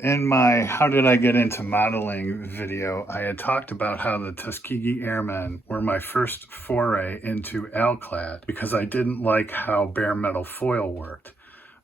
In my How Did I Get Into Modeling video, I had talked about how the Tuskegee Airmen were my first foray into Alclad because I didn't like how bare metal foil worked.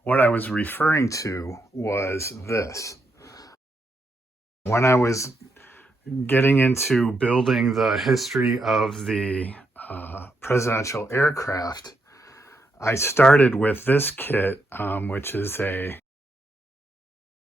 What I was referring to was this. When I was getting into building the history of the presidential aircraft, I started with this kit, which is a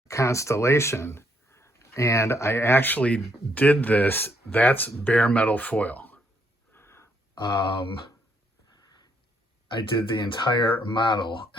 Constellation, and I actually did this. That's bare metal foil. I did the entire model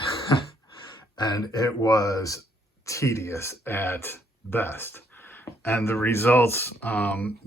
and it was tedious at best, and the results so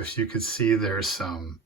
if you could see, there's some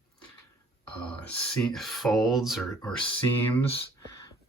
folds or seams,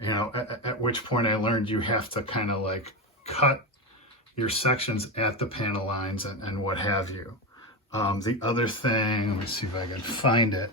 at which point I learned you have to kind of like cut your sections at the panel lines and what have you. The other thing, let me see if I can find it,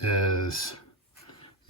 is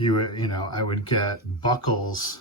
I would get buckles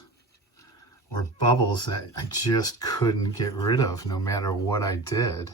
or bubbles that I just couldn't get rid of no matter what I did.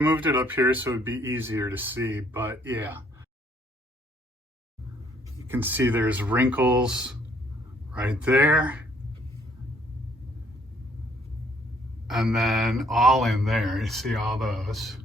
I moved it up here so it'd be easier to see, but yeah. You can see there's wrinkles right there. And then all in there, you see all those,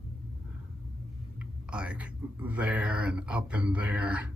like there and up in there.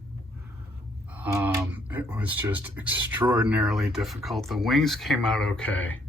It was just extraordinarily difficult. The wings came out okay,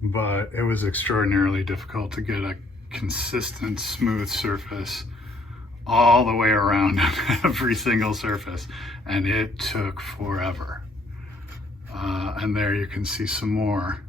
but it was extraordinarily difficult to get a consistent, smooth surface all the way around on every single surface, and it took forever. And there you can see some more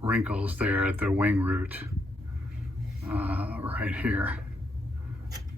wrinkles there at the wing root, right here,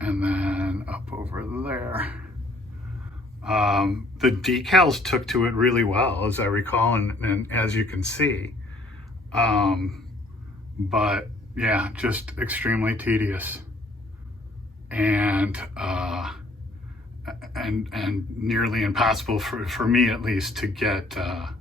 and then up over there. The decals took to it really well, as I recall, and as you can see, but yeah, just extremely tedious and nearly impossible for me, at least, to get a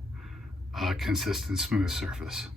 consistent smooth surface.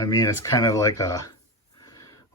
I mean, it's kind of like a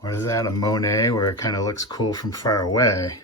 Monet, where it kind of looks cool from far away.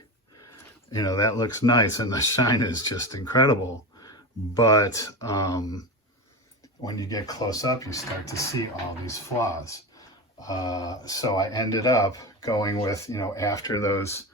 That looks nice, and the shine is just incredible. But when you get close up, you start to see all these flaws. So I ended up going with, after those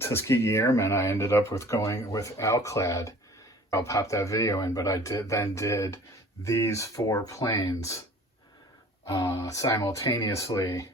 Tuskegee Airmen, I ended up going with Alclad. I'll pop that video in, but I did these 4 planes simultaneously,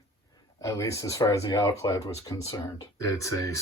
at least as far as the Alclad was concerned. It's a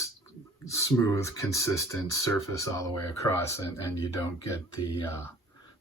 smooth, consistent surface all the way across, and you don't get the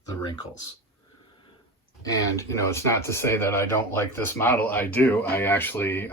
wrinkles. And it's not to say that I don't like this model. I do. I actually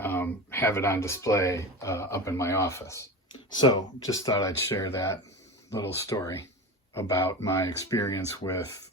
have it on display up in my office. So just thought I'd share that little story about my experience with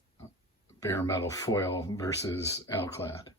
bare metal foil versus Alclad.